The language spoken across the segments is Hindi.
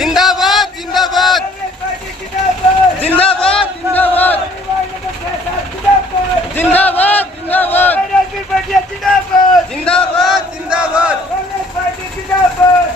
जिंदाबाद जिंदाबाद जिंदाबाद जिंदाबाद जिंदाबाद जिंदाबाद जिंदाबाद जिंदाबाद जिंदाबाद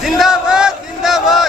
जिंदाबाद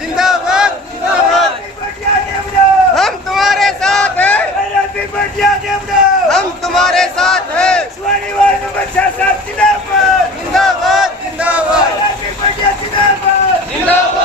जिंदाबाद जिंदाबाद हम तुम्हारे साथ हैं, हम तुम्हारे साथ हैं। जिंदाबाद जिंदाबाद जिंदाबाद जिंदाबाद जिंदाबाद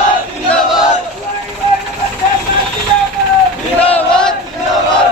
जिंदाबाद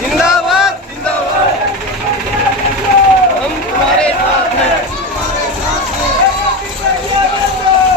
जिंदाबाद जिंदाबाद जिंदाबाद हम तुम्हारे साथ हैं,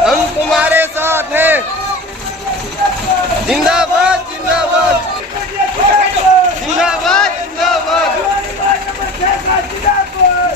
हम तुम्हारे साथ हैं। जिंदाबाद जिंदाबाद जिंदाबाद जिंदाबाद जिंदाबाद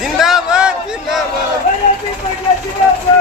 जिंदाबाद जिंदाबाद जिंदाबाद जिंदाबाद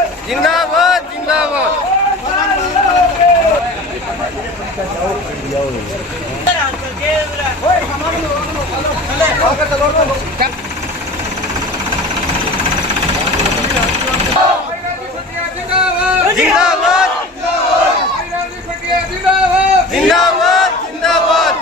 जिंदाबाद जिंदाबाद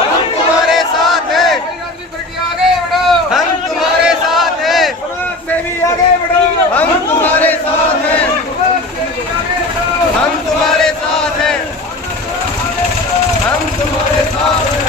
हम तुम्हारे साथ हैं, हम तुम्हारे साथ हैं, हम तुम्हारे साथ हैं, हम तुम्हारे साथ हैं, हम तुम्हारे साथ हैं।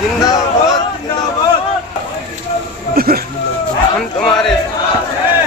जिंदाबाद जिंदाबाद हम तुम्हारे साथ हैं।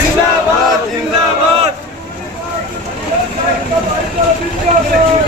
जिंदाबाद जिंदाबाद जिंदाबाद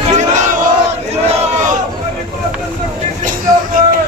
जिंदाबाद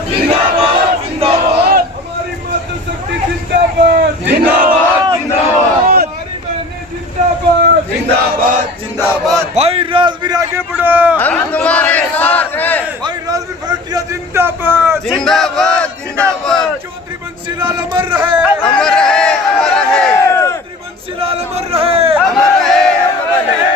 जिंदाबाद जिंदाबाद हमारी मातृशक्ति जिंदाबाद जिंदाबाद जिंदाबाद हमारी बहनें जिंदाबाद जिंदाबाद जिंदाबाद भाई राजवीर आगे बढ़ो, हम तुम्हारे साथ हैं। भाई राजवीर भटिया जिंदाबाद जिंदाबाद जिंदाबाद चौधरी बंसीलाल अमर रहे, अमर रहे, अमर रहे, चौधरी बंसीलाल अमर रहे, अमर रहे, अमर रहे।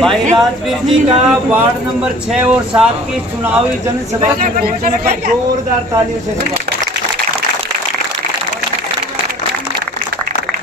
भाई राजवीर जी का वार्ड नंबर 6 और 7 की चुनावी जनसभा में पहुंचने पर जोरदार तालियों से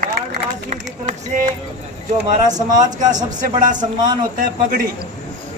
वार्ड वासियों की तरफ से जो हमारा समाज का सबसे बड़ा सम्मान होता है पगड़ी,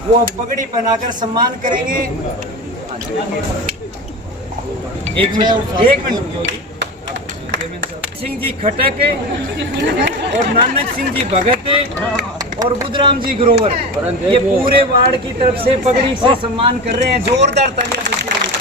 वो पगड़ी पहनाकर सम्मान करेंगे। एक मिनट सिंह जी खटक और नानक सिंह जी भगत और बुधराम जी ग्रोवर, ये पूरे वार्ड की तरफ से पगड़ी से सम्मान कर रहे हैं। जोरदार तालियां बजती रहेंगी।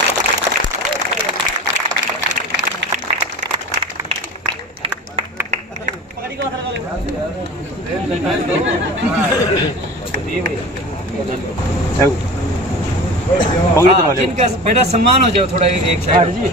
जिनका बेटा सम्मान हो जाओ थोड़ा एक साइड जी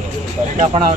अपना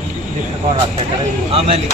हाँ मैं लिख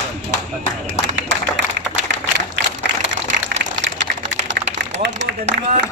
बहुत बहुत धन्यवाद।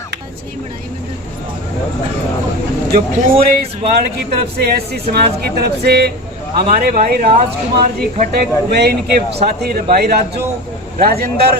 जो पूरे इस वार्ड की तरफ से एससी समाज की तरफ से हमारे भाई राजकुमार जी खटक व इनके साथी भाई राजू राजेंद्र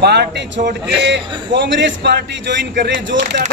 पार्टी छोड़ के कांग्रेस पार्टी ज्वाइन कर रहे हैं। जोरदार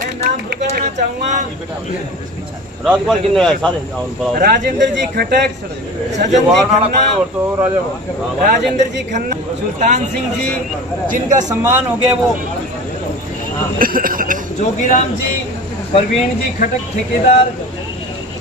मैं नाम बताना चाहूँगा। राजेंद्र जी खटक, सजन जी खन्ना, राजेंद्र जी खन्ना, सुल्तान सिंह जी जिनका सम्मान हो गया, वो जोगीराम जी, प्रवीण जी खटक ठेकेदार,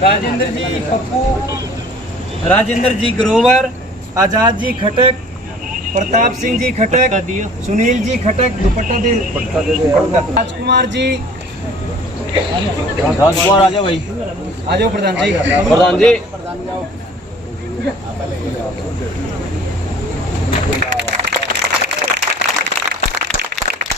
राजेंद्र जी पप्पू, राजेंद्र जी ग्रोवर, आजाद जी खटक, प्रताप सिंह जी खटक, सुनील जी खटक, दुपट्टा दे राजकुमार जी, राजकुमार आ जाओ भाई, आ जाओ प्रधान जी, प्रधान जी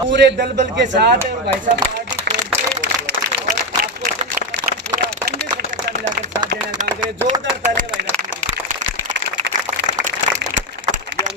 पूरे दल बल के साथ और भाई साहब पार्टी छोड़ के और आपको पूरा कंधे से कंधा मिलाकर साथ देना काम करे। जोरदार तालियां भाई साहब।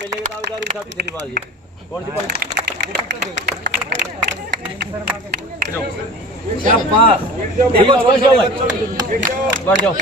मिलेगा पिछली बार जी शाबाश। बढ़ जाओ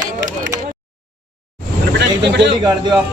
एकदम गोली गाड़ दो आप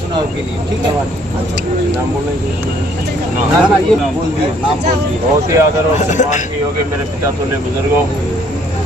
चुनाव के लिए, ठीक है? नाम बोलेंगे। हाँ, ये बोल दिए, नाम बोल दिए। बहुत ही आदर और सम्मान की होगी मेरे पिता तुल्य बुजुर्गों,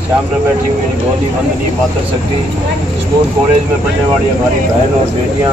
सामने बैठी हुई मेरी बहुत ही वंदनीय माता शक्ति, स्कूल कॉलेज में पढ़ने वाली हमारी बहन और बेटियां,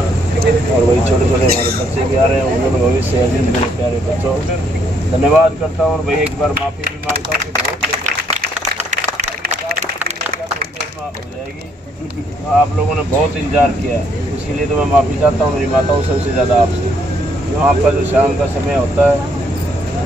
और वही छोटे छोटे हमारे बच्चे भी आ रहे हैं, उन्होंने भविष्य है जिन मेरे प्यारे बच्चों, धन्यवाद करता हूँ। और वही एक बार माफ़ी भी मांगता हूँ कि बहुत लेट हो जाएगी, आप लोगों ने बहुत इंतजार किया है, इसीलिए तो मैं माफ़ी चाहता हूँ मेरी माताओं सबसे ज़्यादा आपसे। जो आपका जो शाम का समय होता है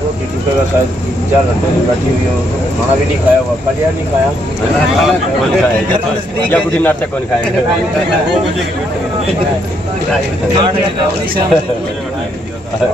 रोटी टुके का शायद 4 घंटे से बैठी हुई हो, खाना भी नहीं खाया हुआ, खलिया नहीं खाया, या बुढ़ी नाटक कौन खाएंगे?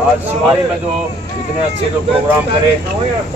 आज शिवानी में जो इतने अच्छे जो प्रोग्राम करे,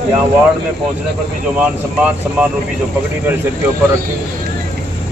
यहाँ वार्ड में पहुँचने पर भी जो मान सम्मान रूपी जो पगड़ी मेरे सिर के ऊपर रखी,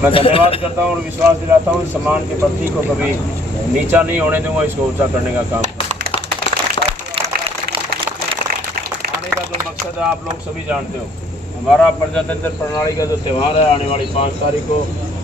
मैं धन्यवाद करता हूँ और विश्वास दिलाता हूँ सम्मान के प्रति को कभी नीचा नहीं होने दूंगा, इसको ऊंचा करने का काम आने का जो मकसद है आप लोग सभी जानते हो। हमारा प्रजातंत्र प्रणाली का जो त्यौहार है आने वाली 5 तारीख को,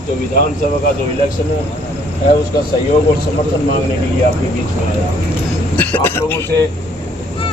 जो विधानसभा का जो इलेक्शन है उसका सहयोग और समर्थन मांगने के लिए आपके बीच में आया। आप लोगों से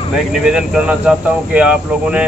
मैं एक निवेदन करना चाहता हूं कि आप लोगों ने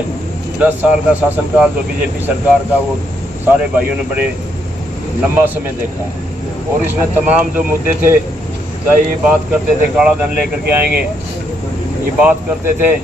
10 साल का शासनकाल जो बीजेपी सरकार का, वो सारे भाइयों ने बड़े लंबा समय देखा, और इसमें तमाम जो मुद्दे थे, चाहे ये बात करते थे काला धन लेकर के आएंगे, ये बात करते थे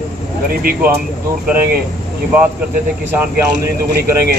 गरीबी को हम दूर करेंगे, ये बात करते थे किसान की आमदनी दुगनी करेंगे,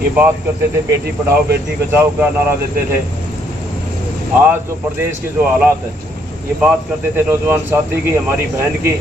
ये बात करते थे बेटी पढ़ाओ बेटी बचाओ का नारा देते थे। आज जो प्रदेश के जो हालात है, ये बात करते थे नौजवान साथी की, हमारी बहन की,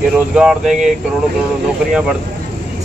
कि रोज़गार देंगे, करोड़ों करोड़ों नौकरियां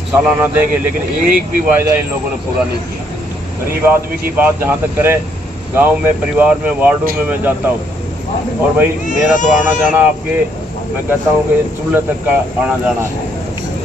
सालाना देंगे, लेकिन एक भी वायदा इन लोगों ने पूरा नहीं किया। गरीब आदमी की बात जहाँ तक करे, गांव में, परिवार में, वार्डों में मैं जाता हूँ, और भाई मेरा तो आना जाना आपके, मैं कहता हूँ कि चूल्हे तक का आना जाना है।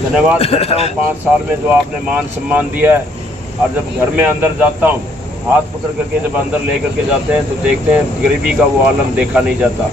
धन्यवाद करता हूँ 5 साल में जो आपने मान सम्मान दिया है, और जब घर में अंदर जाता हूँ, हाथ पकड़ करके जब अंदर ले करके जाते हैं तो देखते हैं गरीबी का वो आलम देखा नहीं जाता।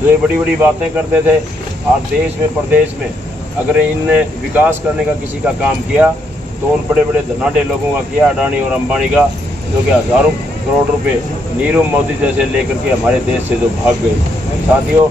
तो ये बड़ी बड़ी बातें करते थे, आज देश में प्रदेश में अगर इनने विकास करने का किसी का काम किया तो उन बड़े बड़े धनाढ़े लोगों का किया, अडानी और अंबानी का, जो कि हज़ारों करोड़ रुपए नीरव मोदी जैसे लेकर के हमारे देश से जो भाग गए। साथियों,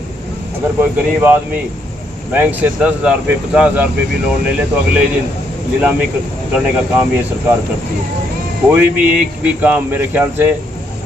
अगर कोई गरीब आदमी बैंक से 10,000 रुपये 50,000 रुपये भी लोन ले ले तो अगले दिन नीलामी करने का काम ये सरकार करती है। कोई भी एक भी काम, मेरे ख्याल से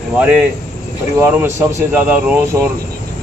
हमारे परिवारों में सबसे ज़्यादा रोष और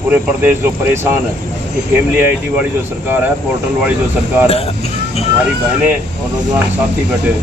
पूरे प्रदेश जो परेशान है, ये फैमिली आईडी वाली जो सरकार है, पोर्टल वाली जो सरकार है, हमारी बहनें और नौजवान साथी बैठे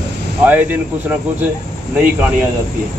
आए दिन कुछ ना कुछ नई कहानी आ जाती है।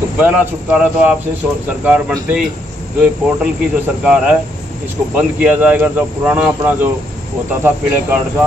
तो पहला छुटकारा तो आपसे सरकार बनते ही जो ये पोर्टल की जो सरकार है, इसको बंद किया जाएगा। जो पुराना अपना जो होता था पीले कार्ड का,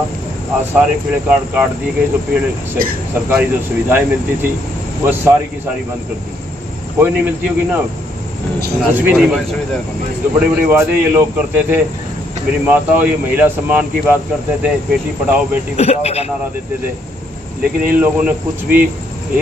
आज सारे पीले कार्ड काट दिए गए, जो पीले सरकारी जो सुविधाएं मिलती थी वह सारी की सारी बंद कर दी। कोई नहीं मिलती होगी ना, कुछ भी नहीं मिलती। जो बड़े बड़े वादे ये लोग करते थे, मेरी माताओं ये महिला सम्मान की बात करते थे, बेटी पढ़ाओ बेटी बचाओ का नारा देते थे, लेकिन इन लोगों ने कुछ भी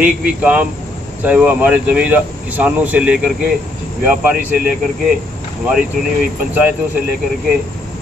एक भी काम, चाहे वो हमारे जमींदार किसानों से लेकर के, व्यापारी से लेकर के, हमारी चुनी हुई पंचायतों से लेकर के,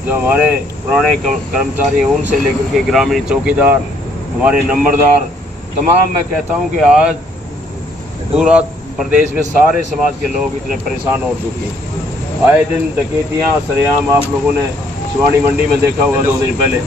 जो हमारे पुराने कर्मचारी हैं उनसे लेकर के, ग्रामीण चौकीदार, हमारे नंबरदार, तमाम मैं कहता हूं कि आज पूरा प्रदेश में सारे समाज के लोग इतने परेशान और दुखी। आए दिन डकैतियाँ सरेआम, आप लोगों ने शिवानी मंडी में देखा हुआ 2 दिन पहले,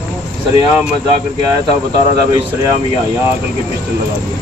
सरेआम में जा कर के आया था, बता रहा था भाई सरेआम यहाँ आकर के पिस्टल लगा दिया।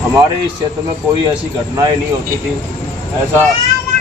हमारे इस क्षेत्र में कोई ऐसी घटनाएँ नहीं होती थी, ऐसा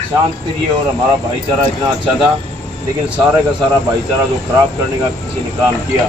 शांत प्रिय और हमारा भाईचारा इतना अच्छा था, लेकिन सारे का सारा भाईचारा जो खराब करने का किसी ने काम किया।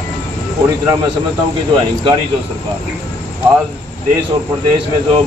और इतना मैं समझता हूँ कि जो अहंकारी जो सरकार है, आज देश और प्रदेश में जो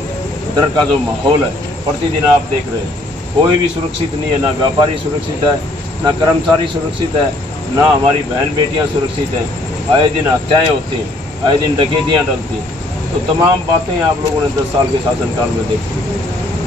डर का जो माहौल है प्रतिदिन आप देख रहे हैं, कोई भी सुरक्षित नहीं है, ना व्यापारी सुरक्षित है, ना कर्मचारी सुरक्षित है, ना हमारी बहन बेटियाँ सुरक्षित हैं। आए दिन हत्याएँ होती हैं, आए दिन डकैतियाँ डलती हैं। तो तमाम बातें आप लोगों ने 10 साल के शासनकाल में देखी।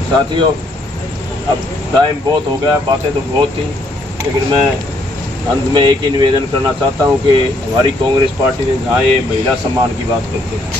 साथियों, अब टाइम बहुत हो गया, बातें तो बहुत थी, लेकिन मैं अंत में एक ही निवेदन करना चाहता हूं कि हमारी कांग्रेस पार्टी ने जहां ये महिला सम्मान की बात करते हैं,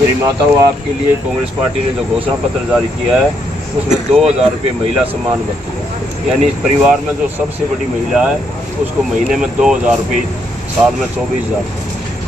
मेरी माताओं आपके लिए कांग्रेस पार्टी ने जो घोषणा पत्र जारी किया है उसमें 2,000 रुपये महिला सम्मान भत्ते, यानी इस परिवार में जो सबसे बड़ी महिला है उसको महीने में 2,000 रुपये साल में 24,000।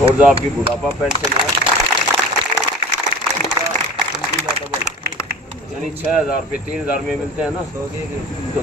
और जो आपकी बुढ़ापा पेंशन है यानी 6,000 रुपये, 3,000 में मिलते हैं ना, तो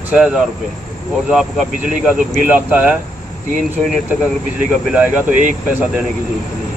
6,000 रुपये। और जो आपका बिजली का जो बिल आता है 300 यूनिट तक अगर बिजली का बिल आएगा तो 1 पैसा देने की जरूरत नहीं है।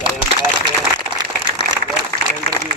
चाहे हम बात करें गैस सिलेंडर की,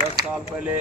10 साल पहले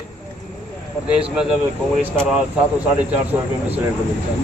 प्रदेश में जब कांग्रेस का राज था तो 450 रुपये में सिलेंडर मिलता था।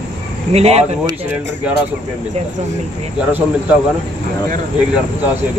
आज वही सिलेंडर 1100 रुपये मिलता है। 1100 मिलता होगा ना, 1050 या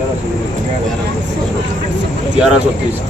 1130।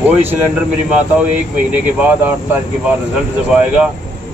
वही सिलेंडर मेरी माताओं 1 महीने के बाद 8 तारीख के बाद रिजल्ट जब आएगा,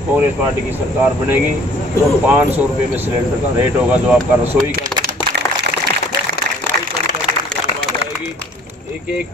कांग्रेस पार्टी की सरकार बनेगी तो 500 रुपये में सिलेंडर का रेट होगा। जो आपका रसोई का महंगाई कम करने की बात आएगी। एक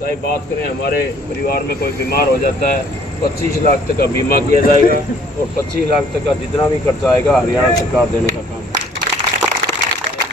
चाहे बात करें, हमारे परिवार में कोई बीमार हो जाता है 25 लाख तक का बीमा किया जाएगा और 25 लाख तक का जितना भी खर्चा आएगा हरियाणा सरकार देने का काम है।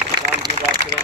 किसान की बात करें,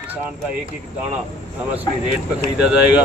किसान का एक दाना MSP रेट पर खरीदा जाएगा,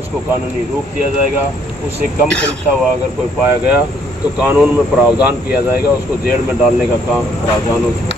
उसको कानूनी रूप दिया जाएगा। उससे कम खरीदता हुआ अगर कोई पाया गया तो कानून में प्रावधान किया जाएगा, उसको जेल में डालने का काम प्रावधान कानून में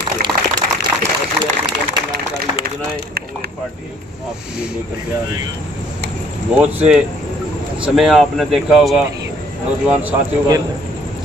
किया जाएगा। ऐसी जन कल्याणकारी योजनाएँ कांग्रेस पार्टी आपके लिए लेकर के आ रही है। बहुत से समय आपने देखा होगा नौजवान साथियों का,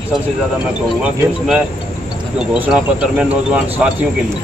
सबसे ज़्यादा मैं कहूँगा कि उसमें जो घोषणा पत्र में नौजवान साथियों के लिए,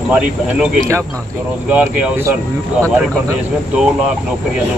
हमारी बहनों के लिए जो रोजगार के अवसर, जो हमारे प्रदेश में 2 लाख नौकरियां जो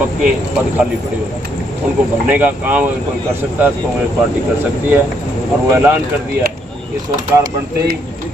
पक्के पद खाली पड़े हुए हैं, उनको भरने का काम अगर कोई कर सकता है तो कांग्रेस पार्टी कर सकती है। और वो ऐलान कर दिया है कि सरकार बनते ही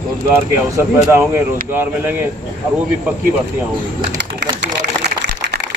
रोजगार के अवसर पैदा होंगे, रोजगार मिलेंगे और वो भी पक्की भर्तियाँ होंगी। तो भर्ती वाले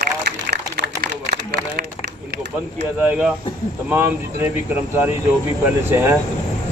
आज ये पक्की नौकरी जो भर्ती कर रहे हैं इनको बंद किया जाएगा। तमाम जितने भी कर्मचारी जो भी पहले से हैं,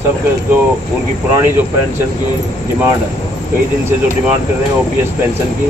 सब जो उनकी पुरानी जो पेंशन की डिमांड है, कई दिन से जो डिमांड कर रहे हैं OPS पेंशन की,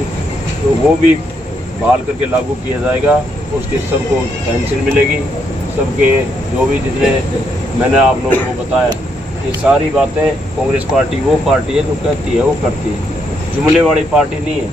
तो वो भी बहाल करके लागू किया जाएगा। उसके सबको पेंशन मिलेगी। सबके जो भी जितने मैंने आप लोगों को बताया, ये सारी बातें कांग्रेस पार्टी वो पार्टी है जो कहती है वो करती है, जुमले वाली पार्टी नहीं है।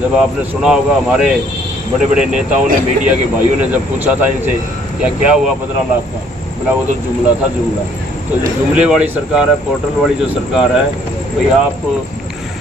जब आपने सुना होगा हमारे बड़े बड़े नेताओं ने, मीडिया के भाइयों ने जब पूछा था इनसे क्या हुआ 15 लाख का, बोला वो तो जुमला था, जुमला। तो जो जुमले वाली सरकार है, पोर्टल वाली जो सरकार है, भाई आप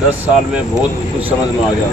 10 साल में बहुत कुछ समझ में आ गया।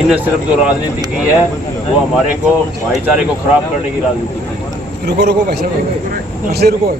इन्हें सिर्फ जो राजनीति की है वो हमारे को भाईचारे को खराब करने की राजनीति की है। रुको भाई साहब, रुको।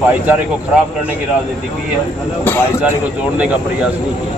भाईचारे को खराब करने की राजनीति की है, भाईचारे को जोड़ने का प्रयास नहीं किया।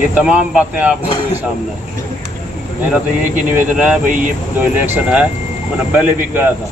ये तमाम बातें आप लोगों के सामने है। मेरा तो एक ही निवेदन है भाई, ये जो इलेक्शन है मैंने पहले भी कहा था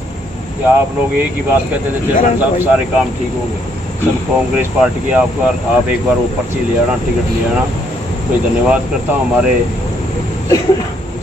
कि आप लोग एक ही बात कहते थे चेयरमैन साहब सारे काम ठीक होंगे। सब कांग्रेस पार्टी के आप एक बार वो पर्ची ले आना, टिकट ले आना। तो धन्यवाद करता हूँ हमारे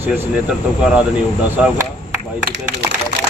शीर्ष नेतृत्व का, आदरणीय हुड्डा साहब का, भाई दीपेंद्र हुड्डा साहब,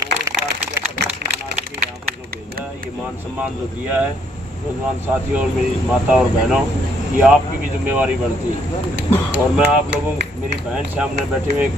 कांग्रेस पार्टी का प्रत्याशी बना करके यहाँ पर जो भेजा है, ये मान सम्मान जो दिया है, नौजवान साथियों और मेरी माता और बहनों, ये आपकी भी जिम्मेवारी बढ़ती है। और मैं आप लोगों, मेरी बहन सामने बैठे हुए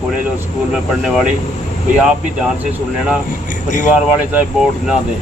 कॉलेज और स्कूल में पढ़ने वाली, भाई आप भी ध्यान से सुन लेना। परिवार वाले चाहे वोट ना दें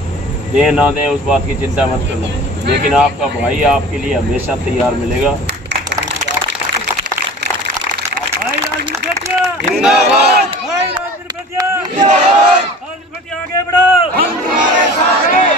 उस बात की चिंता मत करना, लेकिन आपका भाई आपके लिए हमेशा तैयार मिलेगा। जिंदाबाद, आगे बढ़ो, हम तुम्हारे साथ हैं,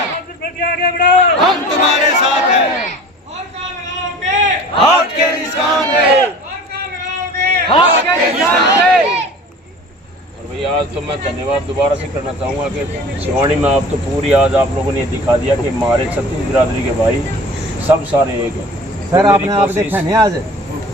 आगे बढ़ो, हम तुम्हारे साथ हैं। और काम लगाओगे, हाथ के निशान पे, और काम लगाओगे, हाथ के निशान पे। और भैया आज तो मैं धन्यवाद दोबारा से करना चाहूँगा कि शिवानी में आप तो पूरी आज आप लोगों ने दिखा दिया कि हमारे छत्तीस बिरादरी के भाई सब सारे एक हैं। सर आपने आप देखा नहीं आज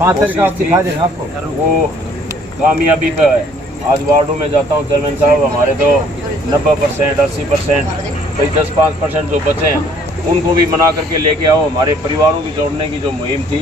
5 तारीख का आप दिखा देना आपको, वो कामयाबी पे है। आज वार्डों में जाता हूँ चेयरमैन साहब, हमारे तो 90%, 80%, भाई 10-5% जो बचे हैं उनको भी मना करके लेके आओ। हमारे परिवारों की जोड़ने की जो मुहिम थी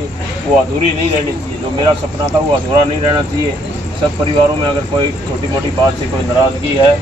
वो अधूरी नहीं रहनी चाहिए। जो मेरा सपना था वो अधूरा नहीं रहना चाहिए। सब परिवारों में अगर कोई छोटी मोटी बात से कोई नाराज़गी है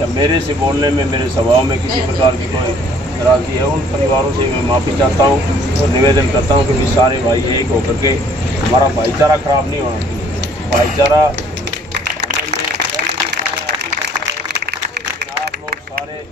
या मेरे से बोलने में, मेरे स्वभाव में किसी प्रकार की कोई नाराज़गी है, उन परिवारों से मैं माफ़ी चाहता हूँ और निवेदन करता हूँ कि सारे भाई एक होकर के हमारा भाईचारा खराब नहीं होना चाहिए। भाईचारा आप लोग सारे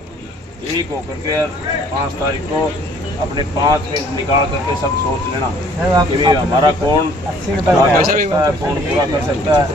एक होकर के 5 तारीख को अपने 5 मिनट निकाल करके सब सोच लेना कि हमारा कौन कौन पूरा कर सकता है,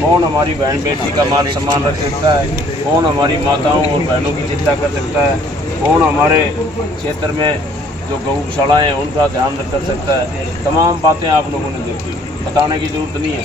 कौन हमारी बहन बेटी का मान सम्मान रख सकता है, कौन हमारी माताओं और बहनों की चिंता कर सकता है, कौन हमारे क्षेत्र में जो गौशालाएँ हैं उनका ध्यान कर सकता है। तमाम बातें आप लोगों ने देखी, बताने की ज़रूरत नहीं है।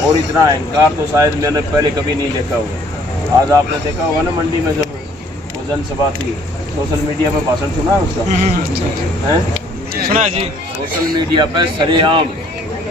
और इतना अहंकार तो शायद मैंने पहले कभी नहीं देखा होगा। आज आपने देखा होगा ना मंडी में जब वो जनसभा थी, सोशल मीडिया पर भाषण सुना है उसका? हैं? सुना जी। सोशल मीडिया पर सरेआम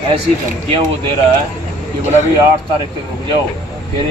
ऐसी धमकियाँ वो दे रहा है कि बोला भी 8 तारीख तक रुक जाओ, फिर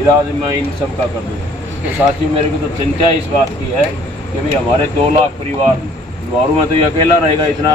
इलाज मैं इन सब का कर दूँगा। तो साथियों, मेरे को तो चिंता इस बात की है कि भाई हमारे 2 लाख परिवार द्वारों में तो ये अकेला रहेगा। इतना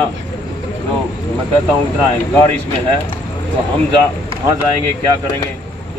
तो मैं कहता हूँ इतना अहंकार इसमें है, तो हम कहाँ जाएंगे, क्या करेंगे?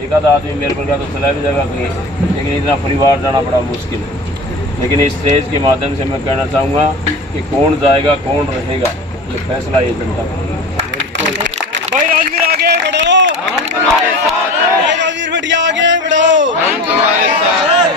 एक आधा आदमी मेरे पर का तो चला भी जाएगा कहीं, लेकिन इतना परिवार जाना बड़ा मुश्किल है। लेकिन इस स्टेज के माध्यम से मैं कहना चाहूँगा कि कौन जाएगा कौन रहेगा, ये फैसला ये जनता का। भाई राजवीर आगे बढ़ो, हम तुम्हारे साथ हैं। भाई राजवीर बिटिया आगे बढ़ो, हम तुम्हारे साथ हैं।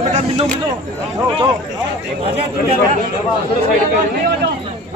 बेटा मिलो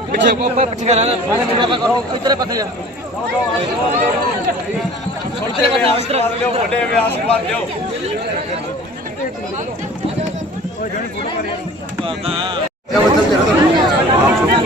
पीछे पीछे करो इधर पकड़ लिया बड़े में आशीर्वाद दो।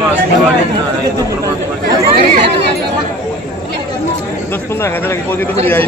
आशीर्वाद इतना है तो परमात्मा की 10-15 हजार की पौधी तो बढ़िया है।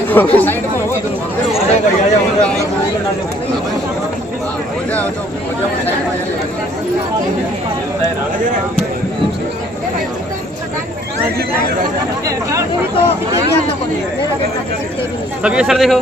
तब ये सर देखो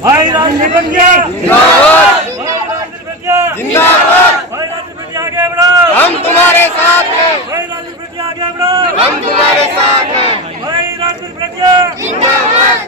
भाई राजवीर बिटिया जिंदाबाद, भाई राजवीर बिटिया जिंदाबाद, भाई राजवीर बिटिया आगे बढ़ो, हम तुम्हारे साथ हैं। भाई राजवीर बिटिया आगे बढ़ो, हम तुम्हारे साथ हैं। भाई राजवीर बिटिया जिंदाबाद।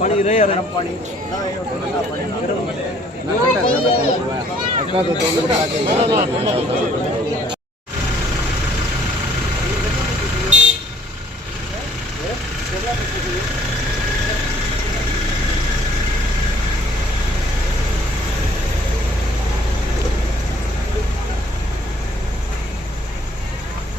पानी रहे यार पानी